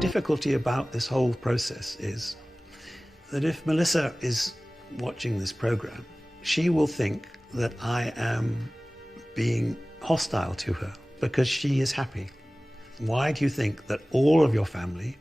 difficulty about this whole process is that if Melissa is watching this program, she will think that I am being hostile to her because she is happy. Why do you think that all of your family,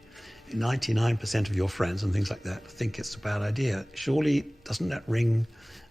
99% of your friends and things like that, think it's a bad idea? Surely doesn't that ring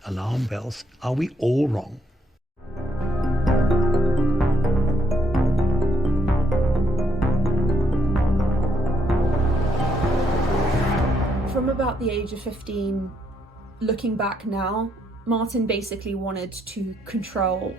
alarm bells? Are we all wrong? From about the age of 15, looking back now, Martin basically wanted to control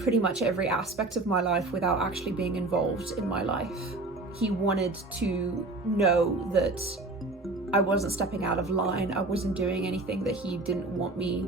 pretty much every aspect of my life without actually being involved in my life. He wanted to know that I wasn't stepping out of line, I wasn't doing anything that he didn't want me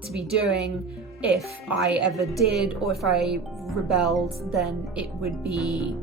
to be doing. If I ever did, or if I rebelled, then it would be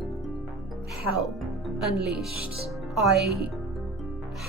hell unleashed. I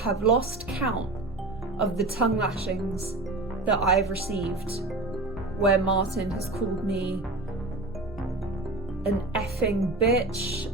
have lost count of the tongue lashings that I've received where Martin has called me an effing bitch,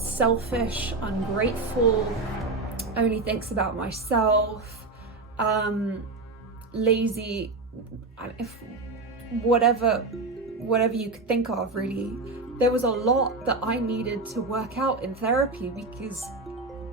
selfish, ungrateful, only thinks about myself, lazy, whatever you could think of, really. There was a lot that I needed to work out in therapy because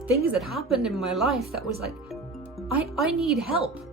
things had happened in my life that was like, I need help.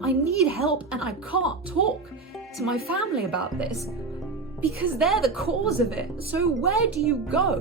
I need help, and I can't talk to my family about this because they're the cause of it. So where do you go?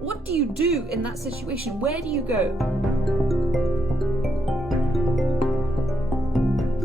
What do you do in that situation? Where do you go?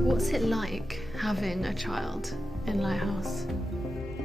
What's it like having a child in Lighthouse?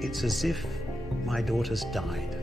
It's as if my daughter's died,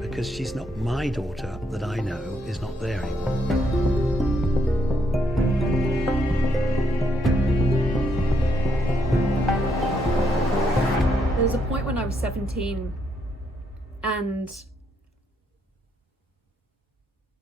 because she's not my daughter that I know is not there anymore. There's a point when I was 17 and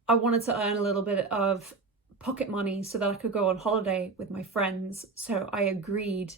I wanted to earn a little bit of pocket money so that I could go on holiday with my friends. So I agreed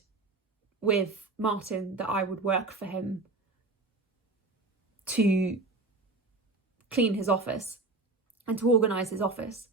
with Martin that I would work for him to clean his office and to organise his office.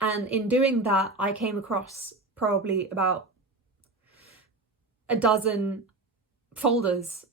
And in doing that, I came across probably about a dozen folders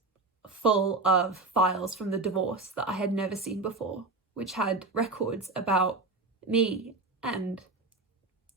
full of files from the divorce that I had never seen before, which had records about me and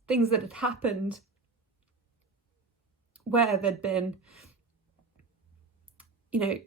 things that had happened where there'd been,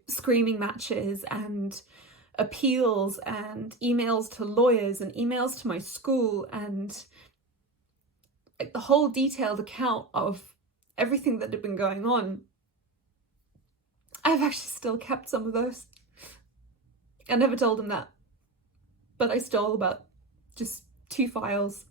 screaming matches and appeals and emails to lawyers and emails to my school and like the whole detailed account of everything that had been going on. I've actually still kept some of those. I never told him that, but I stole about just 2 files.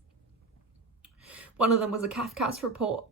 One of them was a Kafka's report,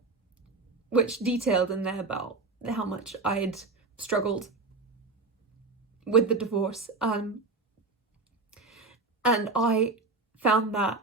which detailed in there about how much I'd struggled with the divorce. And I found that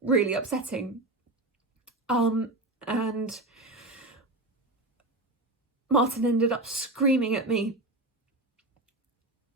really upsetting. And Martin ended up screaming at me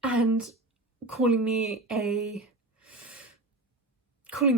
and calling me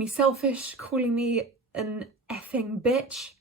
selfish, calling me an effing bitch,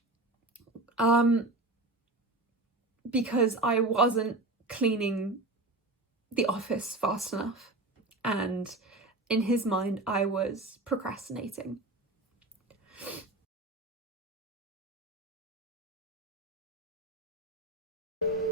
because I wasn't cleaning the office fast enough, and in his mind I was procrastinating.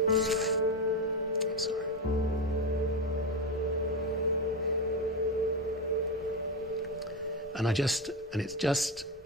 I'm sorry.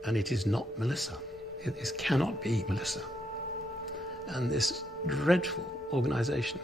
And it is not Melissa. This cannot be Melissa. And this dreadful organisation,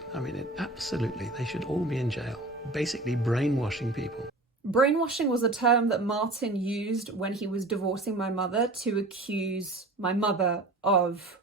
absolutely, they should all be in jail. Basically brainwashing people. Brainwashing was a term that Martin used when he was divorcing my mother to accuse my mother of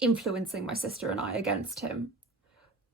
influencing my sister and I against him.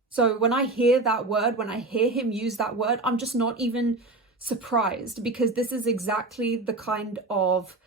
So when I hear that word, when I hear him use that word, I'm just not even surprised, because this is exactly the kind of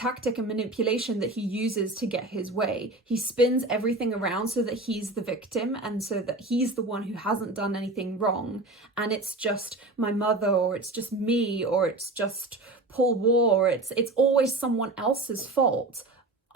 tactic and manipulation that he uses to get his way. He spins everything around so that he's the victim and so that he's the one who hasn't done anything wrong. And it's just my mother, or it's just me, or it's just Paul War. It's always someone else's fault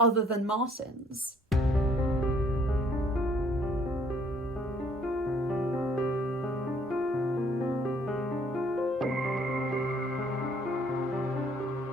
other than Martin's.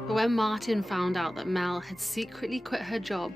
But when Martin found out that Mel had secretly quit her job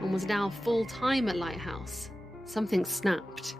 and was now full-time at Lighthouse, something snapped.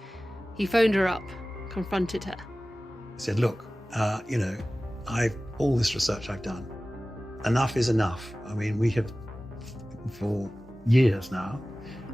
He phoned her up, confronted her. He said, look, all this research I've done, enough is enough. I mean, we have, for years now,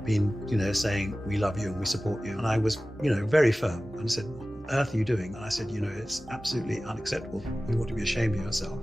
been, saying we love you and we support you. And I was, very firm and said, what on earth are you doing? And I said, it's absolutely unacceptable. You ought to be ashamed of yourself.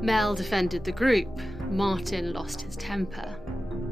Mel defended the group. Martin lost his temper.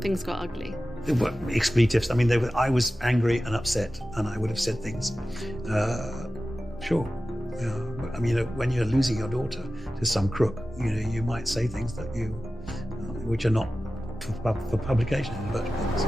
Things got ugly. There were expletives. I mean, I was angry and upset, and I would have said things. Sure. But, when you're losing your daughter to some crook, you might say things that which are not for publication in inverted commas.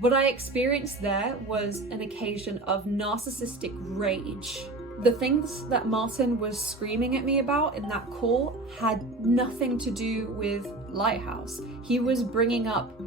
What I experienced there was an occasion of narcissistic rage. The things that Martin was screaming at me about in that call had nothing to do with Lighthouse. He was bringing up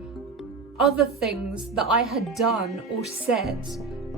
other things that I had done or said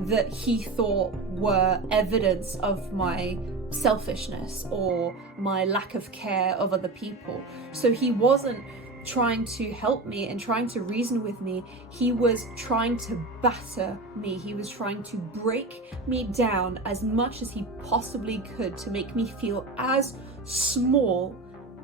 that he thought were evidence of my selfishness or my lack of care of other people. So he wasn't trying to help me and trying to reason with me. He was trying to batter me. He was trying to break me down as much as he possibly could to make me feel as small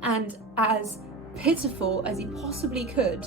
and as pitiful as he possibly could,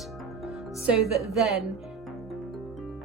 so that then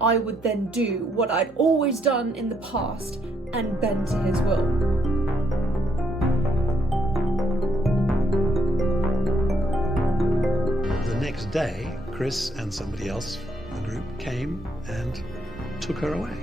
I would then do what I'd always done in the past and bend to his will. Next day, Chris and somebody else from the group came and took her away.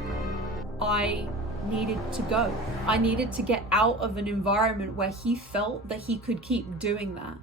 I needed to go. I needed to get out of an environment where he felt that he could keep doing that.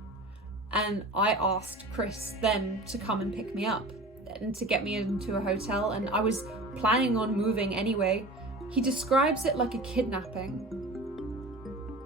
And I asked Chris then to come and pick me up and to get me into a hotel, and I was planning on moving anyway. He describes it like a kidnapping,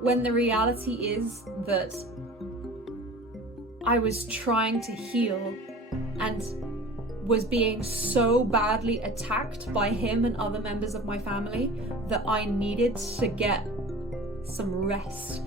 when the reality is that I was trying to heal and was being so badly attacked by him and other members of my family that I needed to get some rest.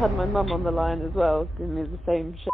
Had my mum on the line as well, giving me the same shit.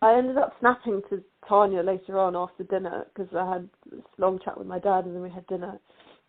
I ended up snapping to Tanya later on after dinner because I had this long chat with my dad and then we had dinner,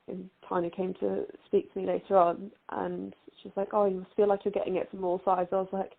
and Tanya came to speak to me later on and she was like, oh, you must feel like you're getting it from all sides. I was like,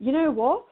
you know what?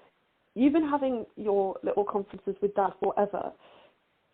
You've been having your little conferences with Dad forever.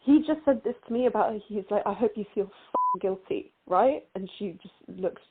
He just said this to me about, he's like, I hope you feel f***ing guilty, right? And she just looks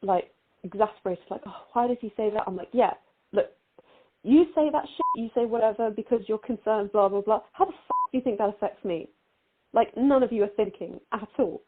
like exasperated, like, oh, why did he say that? I'm like, yeah, look, you say that shit, you say whatever because you're concerned, blah, blah, blah. How the fuck do you think that affects me? Like, none of you are thinking at all.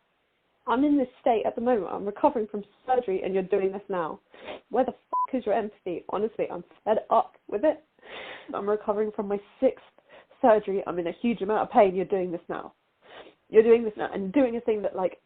I'm in this state at the moment. I'm recovering from surgery and you're doing this now. Where the fuck is your empathy? Honestly, I'm fed up with it. I'm recovering from my 6th surgery. I'm in a huge amount of pain. You're doing this now. You're doing this now and doing a thing that, like,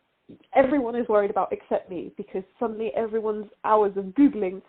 everyone is worried about except me, because suddenly everyone's hours of Googling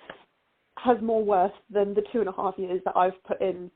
has more worth than the 2.5 years that I've put in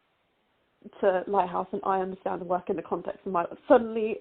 to Lighthouse, and I understand and work in the context of my life. Suddenly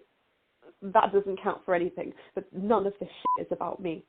that doesn't count for anything, but none of this shit is about me.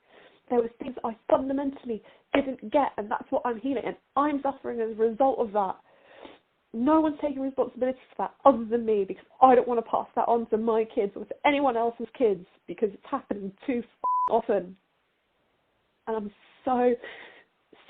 There was things I fundamentally didn't get, and that's what I'm healing, and I'm suffering as a result of that. No one's taking responsibility for that other than me, because I don't want to pass that on to my kids or to anyone else's kids, because it's happening too often. And I'm so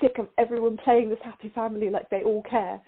sick of everyone playing this happy family like they all care,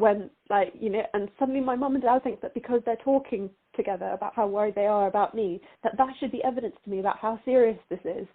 when, like, you know, and suddenly my mum and dad think that because they're talking together about how worried they are about me, that should be evidence to me about how serious this is.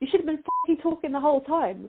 You should have been fucking talking the whole time.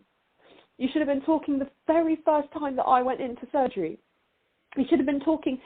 You should have been talking the very first time that I went into surgery. You should have been talking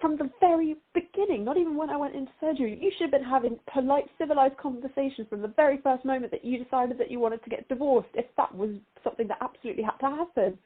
from the very beginning, not even when I went into surgery. You should have been having polite, civilized conversations from the very first moment that you decided that you wanted to get divorced, if that was something that absolutely had to happen.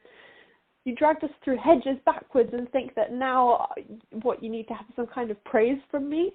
You dragged us through hedges backwards and think that now, what, you need to have some kind of praise from me?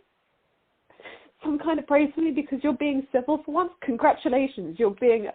Some kind of praise from me because you're being civil for once? Congratulations, you're being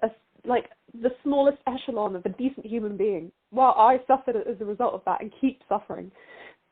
like the smallest echelon of a decent human being. Well, I suffered as a result of that and keep suffering.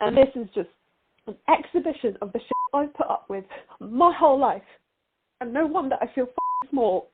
And this is just an exhibition of the shit I've put up with my whole life. And no wonder I feel f***ing small.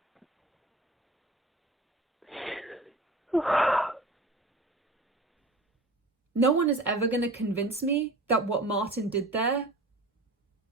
No one is ever going to convince me that what Martin did there,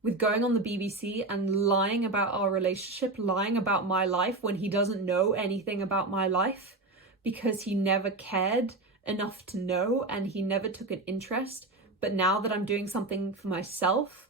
with going on the BBC and lying about our relationship, lying about my life when he doesn't know anything about my life, because he never cared enough to know and he never took an interest. But now that I'm doing something for myself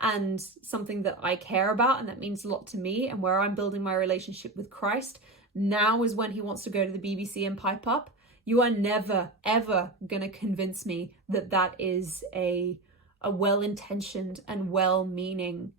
and something that I care about and that means a lot to me and where I'm building my relationship with Christ, now is when he wants to go to the BBC and pipe up. You are never, ever going to convince me that that is a well-intentioned and well-meaning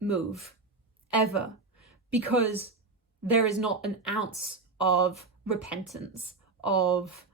move. Ever. Because there is not an ounce of repentance, of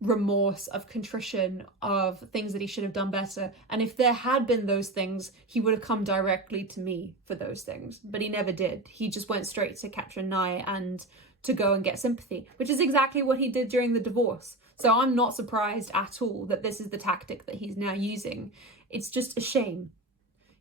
remorse, of contrition, of things that he should have done better. And if there had been those things, he would have come directly to me for those things. But he never did. He just went straight to Catherine Nye and to go and get sympathy, which is exactly what he did during the divorce. So I'm not surprised at all that this is the tactic that he's now using. It's just a shame.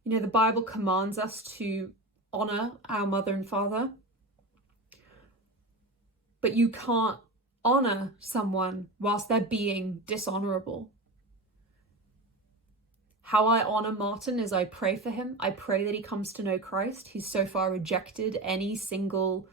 You know, the Bible commands us to honor our mother and father, but you can't honor someone whilst they're being dishonorable. How I honor Martin is I pray for him. I pray that he comes to know Christ. He's so far rejected any single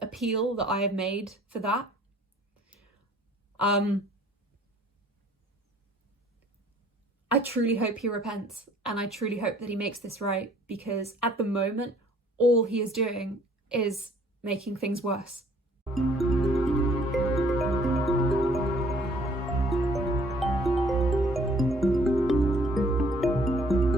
appeal that I have made for that. I truly hope he repents, and I truly hope that he makes this right, because at the moment, all he is doing is making things worse.